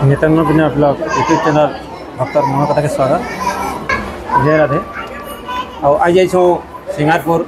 नेतृत्व बिना blog YouTube channel भक्तर मनोकथा के स्वागत जय राधे। और आज जाइछो सिंगारपुर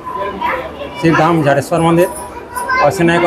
शिवधाम झाड़ेश्वर मंदिर और सेना एक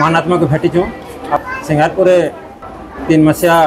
महात्मा को भेटिछुँ। सिंगारपुर 3 मसीहा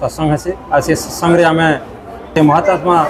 सत्संग है और से सत्संग आम महात्मा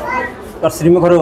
तर श्रीमुखर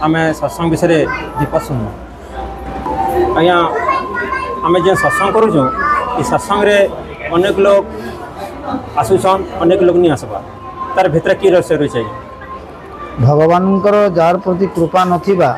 आम सत्संग विषय दीप शुणु आज्ञा आम जो सत्संग करूँ ये सत्संग अनेक लोग आसुछन अनेक लोग नहीं आसबा तार भितर की रहस्य रही भगवान जार प्रति कृपा नथिबा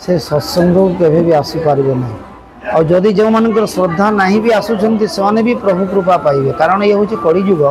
से सत्संग केवे भी आसी पारिबे नहीं। और जदि जो मान श्रद्धा नहीं भी आसुछंती से भी प्रभु कृपा पाइबे। कारण ये हूँ कलिजुग।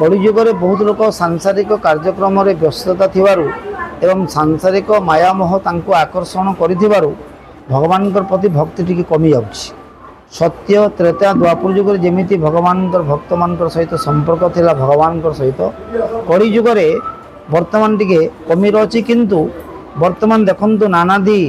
कलिजुग रे बहुत लोग सांसारिक कार्यक्रम रे व्यस्तता थिबारु एवं सांसारिक मायामोह तांको आकर्षण करिथिबारु भगवान प्रति भक्ति टिके कमी जाउछि। सत्य त्रेता द्वापर जुग जमी भगवान भक्त मान सहित संपर्क थिला भगवान सहित कली जुगे वर्तमान टिके कमी रही। किंतु वर्तमान देखंतु नानादी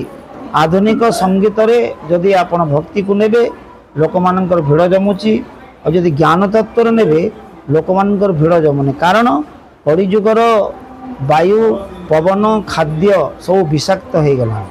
आधुनिक संगीत रे जदि आपण भक्ति को नेबे लोक मानकर भीड़ जमुची और जदि ज्ञान तत्व नेबे लोक मानकर भीड़ जमुने। कारण कली जुगर वायु पवन खाद्य सब विषाक्त हो गला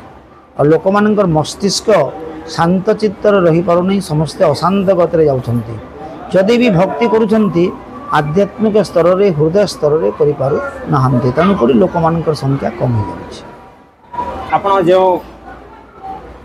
और लोक मानकर मस्तिष्क शांत चित्तर रही पारु नहीं। समस्ते अशांत गति जाउछंती। जदि भी भक्ति करूछंती आध्यात्मिक स्तर रे हृदय स्तर रे करि पारु नाहंती। तेणुक लोक मानकर संख्या कम हो जाउछि। आपण जो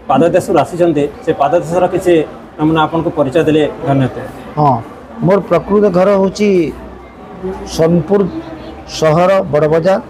पाददेश आसीचंते से पाददेशर किसी नमूना आपन को परिचय देले धन्यवाद। हाँ, मोर प्रकृत घर होची सोनपुर शहर बड़ बजार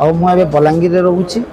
और मुझे बलांगीर रे रहूची।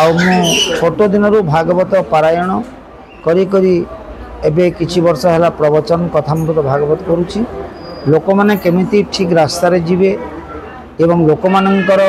और मु छोट दिन भागवत पारायण करी करी एबे किछि वर्ष है प्रवचन कथामृत भागवत करुछि। लोक माने केमिति ठीक रास्ता रे जीवे एवं लोक मानकर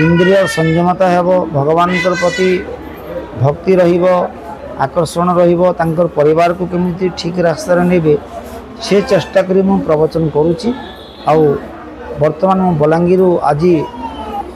इंद्रिय संयमता हेबो भगवान प्रति भक्ति रहिबो आकर्षण रहिबो तांकर परिवार को केमिति ठीक रास्ता रे नेबे से चेष्टा करी मु प्रवचन करुछि। आउ वर्तमान मु बलांगीर आज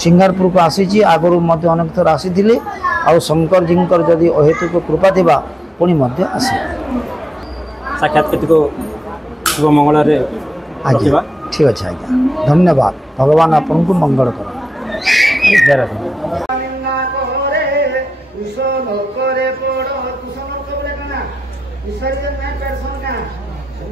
सिंगारपुर को आसी आगुरी अनेक थर आसी आ शंकर जी जदि अहेतुक कृपा थिबा पुणी आसे साक्षात को शुभ मंगल ठीक अच्छे आज्ञा। धन्यवाद। भगवान आपन को मंगल कर।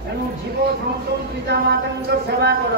तेणु जीव समस्त पिता माता सेवा कर।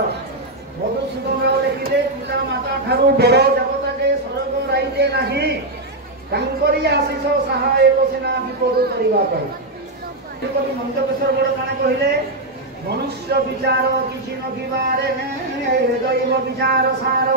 मधुसूदन लिखिले पिता माता ठारू बड़ देवता के स्वर्ग राइले नाही कांकरी आशीष सहाय सेना विपद करने मंदकेश्वर बड़ काण कहले मनुष्य विचार किसी नथिबारे दैव विचार सार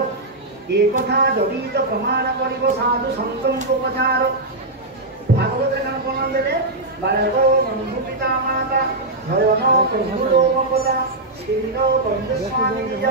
एक कथा जदि तो प्रमाण कर साधु संतों को पचार। भागवत प्रमाण देले बालक बंधु पिता माता भयन प्रभुरो ममता श्रीनो बंधु स्वामी निज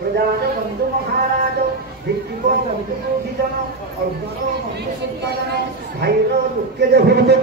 प्रजान बंधु महाराज भित्तिको बंधु बुद्धिजन अर्जुनो बंधु सुत्पादन भाईरो दुखे जहुति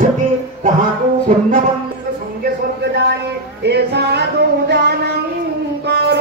छति कहाकु पुण्यवंत संगे स्वर्ग जाए ए साधु जानं कर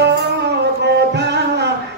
कथा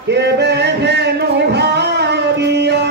केबे धेनु भारिया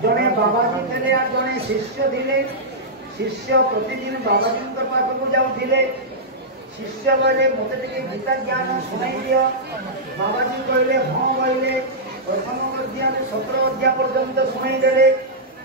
जड़े बाबाजी थे जड़े शिष्य थे। शिष्य प्रतिदिन बाबाजी पाखक जाऊे। शिष्य कहले मत गीता ज्ञान शुणाई दियो। बाबाजी कहले हाँ कहले प्रथम अध्याय 17 अध्याय पर्यंत शुणाई दे।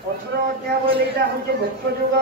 18 अध्याय कहले यहाँ हूँ भक्त जुग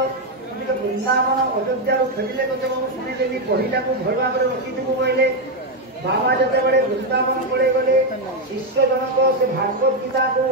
वृंदावन अयोध्या फेरिले तो शुणेदेवी पढ़ला को भल भाव रखिथु कहले। बाबा जिते बड़े वृंदावन पड़े गले शिष्य जनक से भागवत गीता को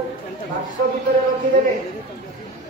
बाक्स भितर रखीदे।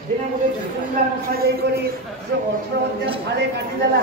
दिने गोटे चुचुंडा मशा जाइकरी से 18 अध्याय फाड़े काटिदेला।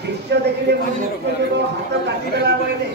शिष्य देखिले हाथ काटिदेला कहले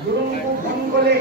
गुरु को फोन कले।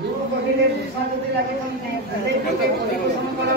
गुरु कहले भूषा जदि लगे परिपोषण कर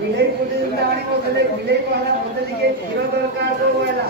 बिलई प्रतिदिन आने बिलई कहला मत क्षीर दरकार कहला।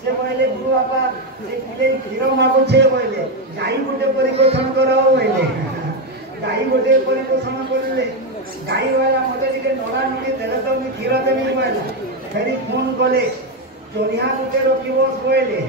से कहले गुरु बापा से बिलई क्षीर मागुछे कहले गाई गोटे परिपोषण कर कहले। गाई गोटे परिपोषण करले गाई वाला मत नड़ा नुड़ी देले तो क्षीर देवी कहला। ଛେଳି ଫୋନ୍ କଲେ ଚଢ଼ିଆ ଗୋଟେ ରଖିବ କହିଲେ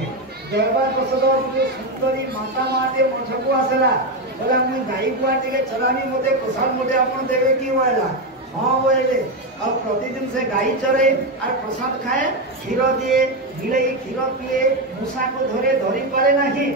ଦେବା ପ୍ରସାଦ ଗୋଟେ ସୁନ୍ଦରୀ ମାତା ମାଟେ ମଠକୁ ଆସିଲା କହିଲା ମୁଇଁ ଗାଈ ଗୁଆ ଟିକେ ଚଲାମି ମୋତେ ପ୍ରସାଦ ମୋତେ ଆପଣ ଦେବେ କି କହିଲା ହଁ ବୋଇଲେ ଆଉ ପ୍ରତିଦିନ ସେ ଗାଈ ଚରେ আর প্রসাদ খায় ক্ষীর দিয়ে বিলেই ক্ষীর পিয়ে মূষাକୁ ধরে ধরি পারে ନାହିଁ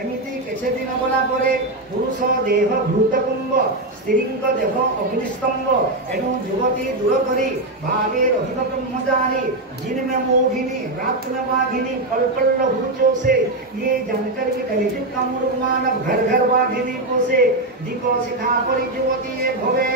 ଏମିତି କିଛି ଦିନ ଗଲା ପରେ ପୁରୁଷ ଦେହ ଭୂତକୁମ୍ବ ସ୍ତ୍ରୀଙ୍କ ଦେହ ଅଗ୍ନିସ୍ତମ୍ଭ ଏଣୁ ଯୁବତୀ ଦୂର କରି ଭାବେ ରହିବ ब्रह्मचारी जिन में मोहिनी रात में वाघिनी पल पल लहू से ये जानकर के कलिजुग का मूर्ख मानव घर घर वाघिनी को से दिको सिखा परी युवती ये भवे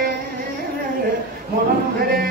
मनन घरे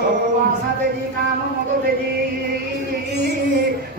सब आशा तेजी काम मत तेजी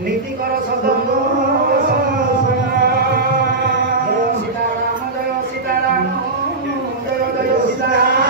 नीति कर सदन सीताराम जय सीताराम जय जय सीताराम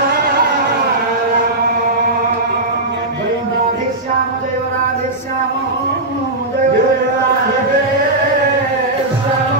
जय राधे श्याम जय राधे श्याम जय जय राधे श्याम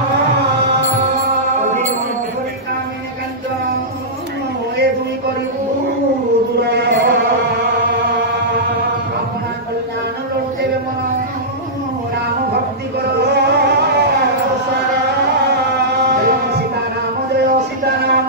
कामिनी कंचन ए दुई करिबू अपना कल्याण लौटे मन राम भक्ति करो जय सीताराम जय सीताराम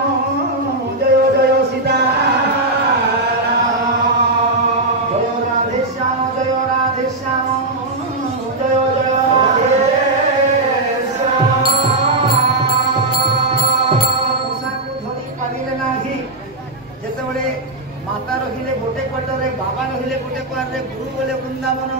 जय जय सीताराम जय राधे श्याम जय राधे श्याम जय जय राधे श्याम मूषाକୁ ଧରି ପାରିଲେ ନାହିଁ ଯେତେବେଳେ माता रहिले गोटे क्वार्टर बाबा रहिले गोटे क्वार्टर गुरु बोले वृंदावन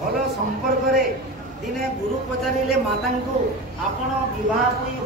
भल संपर्क दिने गुरु पचारे माता को आपण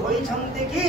होइछंती कि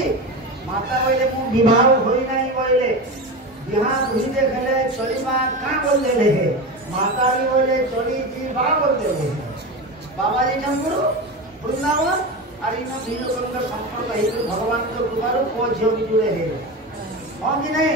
माता कहले मु विवाह होई नाही कहले बिहा भूई देखले चलिबा का बोलले माता भी बोले चली जीवा बोलले बाबा जी गुरु वृंदावन और इन बीज संपर्क भगवान को कृपार को झियो भी जुड़े है हाँ कि नहीं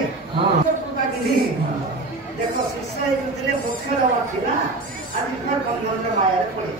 देखो शिष्य मुख्य दवा थी ना आज फिर बंधन माया पड़े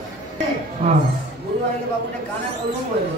गुरु आइले बाबू ने गाना कलु बोले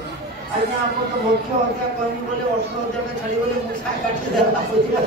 आज आप तो मुख्य हत्या करनी बोले 18 में छड़ी बोले मुछा काट देला बुझिला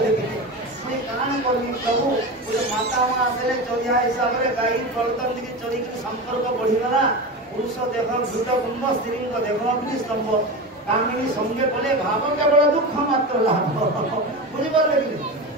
मैं गाना करनी प्रभु बोले माता मां आसले चोरिया हिसाब रे गाई बलतन दिके चोरी के संपर्क बढ़िगला पुरुष देख भूत कुंभ स्त्री देख अग्नि स्तंभ कामिनी संगे बोले भाव केवल दुख मात्र लाभ बुझी पारे कि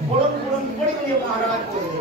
बड़ बड़ बड़ी ये महाराज बोले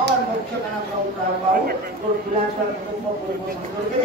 और मुख्य गाना प्रभु प्रारंभ और पिलाचा कुटुंब परिवर्तन करके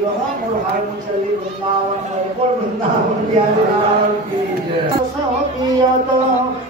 यह मोर हाय मुचली वृंदावन बोल वृंदावन यार की सखियत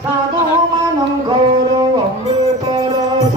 साधु मानं घोर अमृत रस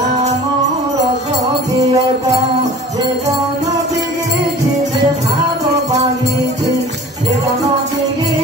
राम रस सखियत जे जन बिगी जे भाव बागी जे जन बिगी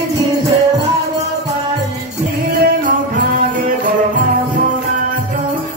जे भाव पाई धीरे न भागे कर्म सोनात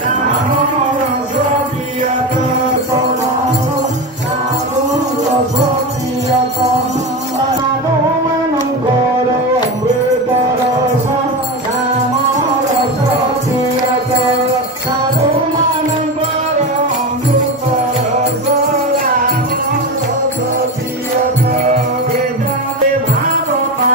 राम रस सखियत सोना राम रस सखियत साधु मानं घोर अमृत रस राम रस सखियत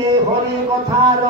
শুনিলে হরি কথার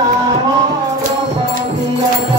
রাম রস পিয়ত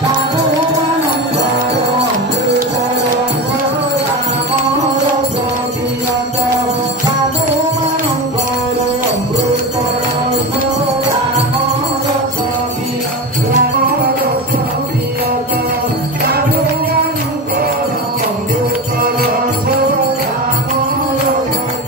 সাধু ମାନଙ୍କର অমৃতর রাম রস পিয়ত সাধু ମାନଙ୍କର অমৃତর রাম রস পিয়ত ରାମ ରସ ପିୟତ ସାଧୁ ମାନଙ୍କର ଅମୃତର ରାମ ରସ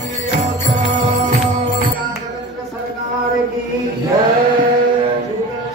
ପିୟତ। सरकार की जय,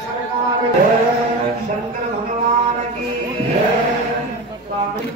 सरकार जय, शंकर भगवान की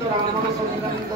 रावण संक्रांत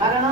कारण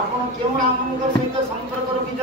आपण क्यों राम सहित संपर्क रखिंट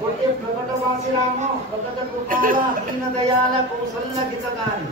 गोटे प्रकटवासी राम प्रकट कृपाला दीन दयाला कौशल्य गीतकारी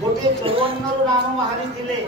गोटे 54 राम बाहरी थे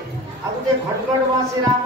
आ गोटे खड़गड़वासी राम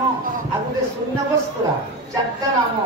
आ गोटे शून्य वस्त्रा 4टा राम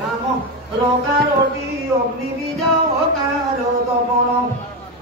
राम रोगारोटी अग्निबीज ओकार दमन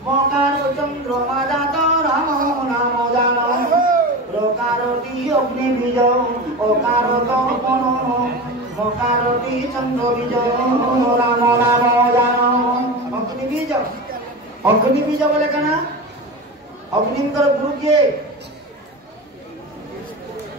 मकार चंद्रमा जात राम नाम जान रोगारोटी अग्निबीज ओकार दमन मकारटी चंद्रबीज राम नाम जान अग्निबीज बोले कना अग्निंकर गुरु किए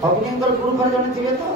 अग्निंकर गुरु घर जन थे तो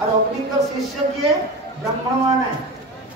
और अग्निंकर शिष्य किए ब्राह्मण मान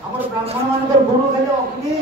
आमर ब्राह्मण मान गुरु हेले अग्नि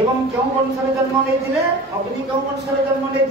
एवं क्यों वंश जन्म नहीं अग्नि क्यों वंश जन्म नहीं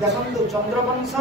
देखो चंद्रवंश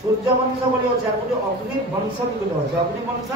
सूर्यवंश बोली अच्छे गोटे अग्नि वंश बोली अच्छे अग्नि वंश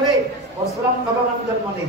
परशुराम भगवान जन्म नहीं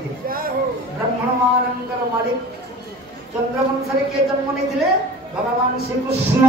ब्राह्मण मानकर मालिक चंद्रवंश किए जन्म नहीं भगवान श्रीकृष्ण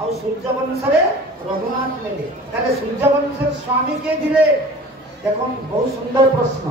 और सूर्यवंश रघुनाथ मिले सूर्यवंश स्वामी किए थे देखो बहुत सुंदर प्रश्न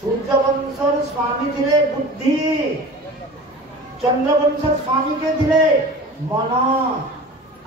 सूर्यवंशर स्वामी थे बुद्धि चंद्रवंशर स्वामी के थे मन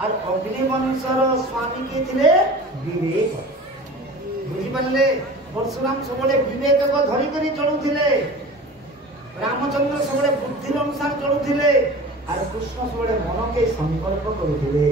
और अग्निवंशर स्वामी के थे विवेक बुझिपारे परशुराम सब विवेक को धरिक चलुले रामचंद्र सब बुद्धि अनुसार चलुले और कृष्ण सब मन के संकल्प करुले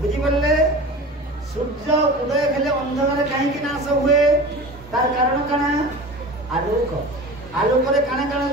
बुझिपारे सूर्य उदय हेले अंधकार कहीं नाश हुए तार कारण कण आलोक आलोक काना काना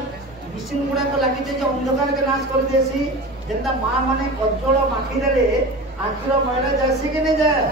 मिशन गुड़ाक लगी अंधकार के नाश कर देसी जेनता माँ माने कज्जल माखी देले आखिर मैला जासी के नहीं जाए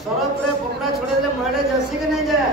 सरफ रे कपड़ा छोड़े मैला जासी के नहीं जाए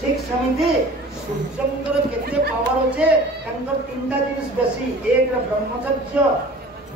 ठीक समिति सूर्यंकर केते पावर होचे कंकर तीनटा जिनिस बेसी एक ब्रह्मचर्य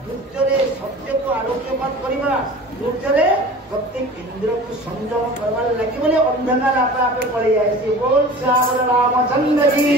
दूसरे सत्य को आलोकपात करवा दूसरे प्रत्येक इंद्र को संयम करवार लगी बोले अंधकार आपे आपे पड़ी जाए बोल श्याम रामचंद्र जी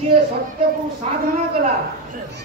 जे सत्य को साधना कला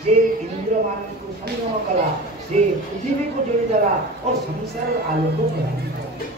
जे इंद्र मान को संयम कला जे पृथ्वी को जोड़ी देला और संसार आलोक कला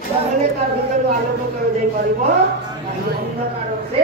पहले तार भीतर आलोक कर जाई परिबो अंधकार से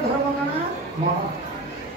धर्म काना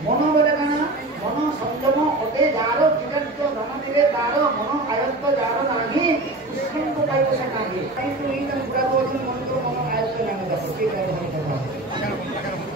मन बोले काना मन संयम अटे जार टिकट धन दिले तार मन आयत्त जार नाही कृष्ण को पाइबो से नाही किंतु ई जन पूरा बोल मन को मन आयत्त नाही जातो के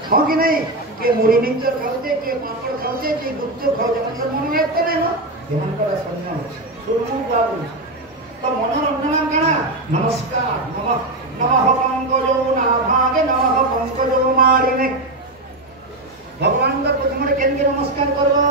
हां कि नहीं के मुड़ी मिक्सचर खाउते के पापड़ खाउते के गुपचुप खाउते मतलब मन आयत्त नाही हो ध्यान कर संयम सुरमु बाबू तो मन रंजना काना नमस्कार नमः नमः पंकजो नाभागे नमः पंकजो मारिने भगवान का प्रथम केनके नमस्कार करो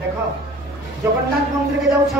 देखो जगन्नाथ मंदिर के जाउछ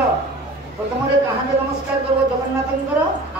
प्रथम कहाँ के नमस्कार करो जगन्नाथ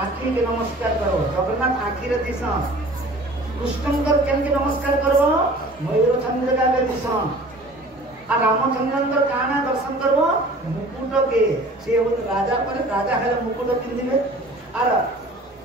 आखि के नमस्कार करो जगन्नाथ आखि रे दिस कृष्णकर केनके नमस्कार करो मयूर चंद्रिका के दिस आ रामचंद्र काना दर्शन करो मुकुट के से राजा पर राजा है मुकुट पिंधिबे आर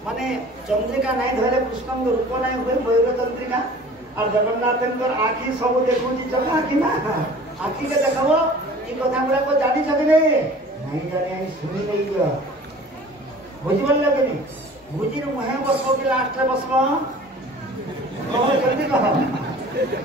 माने चंद्रिका नहीं धरे कृष्ण रूप नहीं हुए मयूर चंद्रिका और जगन्नाथ आखि सब देखो जगह आखि ना आखि के देखो ये कथा गुड़ा को जानी सकने नहीं जाने आई सुनी नहीं गया बुझिबल लगेनी बुझिर मुहे बसबो कि लास्ट रे बसबो कहो जल्दी कहो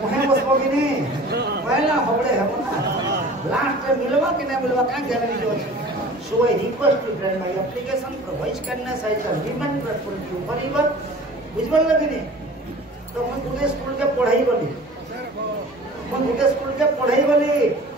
मुहे बसबो कि नहीं पहला हबड़े हम लास्ट रे मिलवा कि नहीं मिलवा का गारंटी जो so I request to brand my application for voice करने साइज ह्यूमन प्लेटफॉर्म के ऊपर ही बात बुझिबल लगेनी तो मैं गुटे स्कूल के पढ़ाई बोली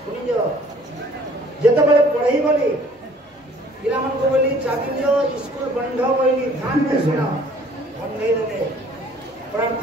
सुनी जो जेते बेले पढ़ाई बोली पिला मन को बोली चाबी जो स्कूल बंद हो बोली ध्यान में सुना हम नहीं देते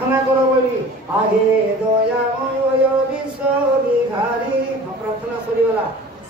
प्रार्थना करो बोली आगे दयामय विश्व विहारी प्रार्थना सरीगला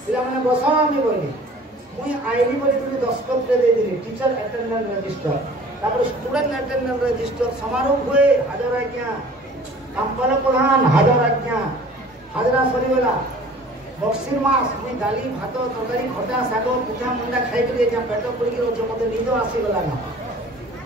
पिला माने बसामी बोली मुई आईडी बोली तुम दस्तखत दे देली टीचर अटेंडेंस रजिस्टर तापर स्टूडेंट अटेंडेंस रजिस्टर समारोह हुए हाजर आज्ञा कंपल प्रधान हाजर आज्ञा हाजरा सरीगला बक्सीर मास मुई दाली भात तरकारी खटा शाग पिठा मुंडा खाई कर पेट पड़ी के मत निद आसीगला ना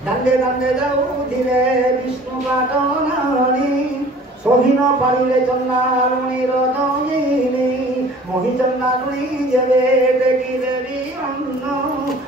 दांडे दांडे जाऊ धीरे विष्णु पाटनानी सोहिन पाड़े चन्नारुणी रजनी मही चन्नारुणी जेबे देखी देवी अन्न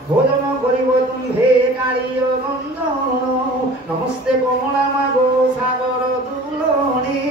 भोजन करिब तुम्हे कालिय बंदन नमस्ते कमला मागो सागर दुलणी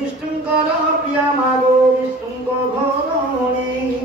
विष्णुकर प्रिया मागो विष्णुको घरणी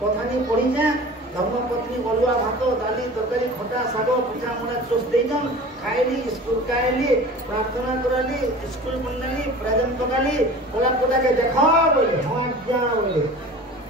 कथानी पढ़ी जाए धर्मपत्नी बलुआ भात दाली तरकारी खटा शाग पिठा मुना चोस देजन खाइली स्कूल खाइली प्रार्थना कराली school बंदाली present Pakali Cola Kota के देखा बोले हां आज्ञा बोले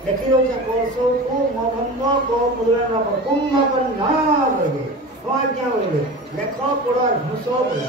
देखी लो जा कोसो को मभंग को मुदरा न पर कुंभकर्ण बोले हां आज्ञा बोले देखो पड़ा घुसो बोले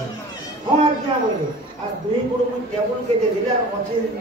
हां आज्ञा बोले आ दुई गुड़ मु टेबल के दे दिला मछी दिन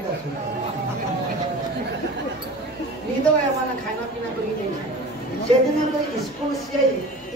निदो है माने खाना पीना करी दे सेदिन तो स्कूल से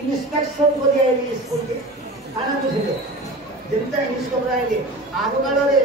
इंस्पेक्शन को दिया स्कूल के आना बुझले जनता इंस्पेक्टर आइले आगो काल रे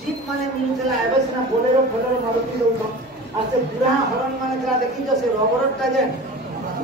जीप माने मिलुतला एबे सिना बोलेरो फोलेरो मारुति दउतो आ से बुढ़ा हरण माने तला देखि जो से रबर टा जे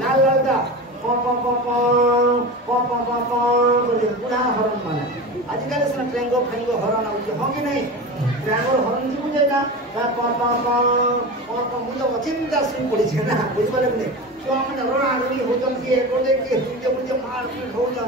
लाल लाल दा प प प प प प प बोले बुढ़ा हरण माने आजकल सिना ट्रेंगो फेंगो हरण आउछ हो कि नहीं ट्रेंगो हरण जी बुझे ना प प प प मुझे अचिंता सुन पड़ी छे ना बुझ पाले नहीं तो हमने रोना रोनी होतन के कोडे के मुझे मार पीट हो जा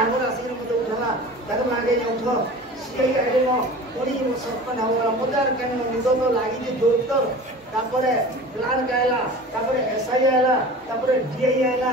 आगो रासिर मते उठला तक लागे न उठो सिए आगे न कोनी सरपन होगा मुदार केन निदो तो लागी जे जोरतर तापरे प्लान गायला तापरे एसआई आयला तापरे डीआई आयला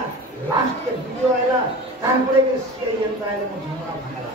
लास्ट के वीडियो आयला तापरे के सीआई एंता आयला मु झुमरा भागला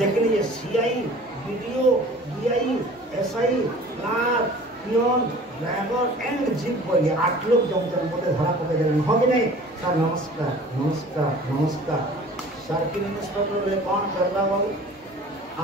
देखनी ये CI video DI SI last peon driver and jeep बोलिए 8 लोग जमते मते धरा पके देले हो कि नहीं सर नमस्कार नमस्कार नमस्कार सर की इंस्पेक्टर रे कौन करला बाबू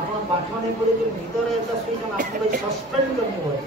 आपण पाठ नहीं पड़े जो भीतर एता सुइजन आपन सस्पेंड करनी पड़े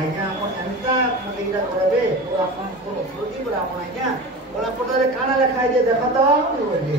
आज्ञा आपण एंता मते इरा करबे और आपण को फ्रोटी पर आपण आज्ञा बोला पटरे काना लिखा है जे देखा तो बोले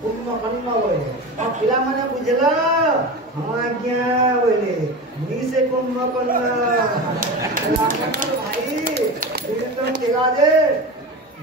कुंभकर्ण बोले और पिला माने बुझला हां आज्ञा बोले नी से कुंभकर्ण भाई तो तेरा दे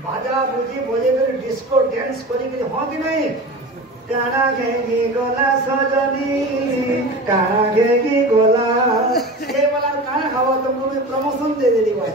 बाजा बुझी बोले कर डिस्को डांस करी के हां कि नहीं काना घेगी गोला सजनी काना घेगी गोला ये वाला काना खावा तुमको मैं प्रमोशन दे देली भाई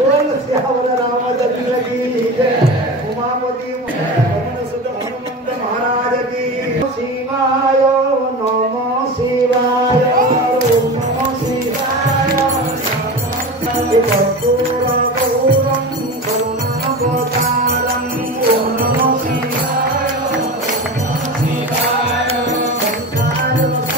बोल सियावर रामचंद्र लगी उमापति हनुमंत महाराज की शिवाय नमो शिवाय नमो शिवाय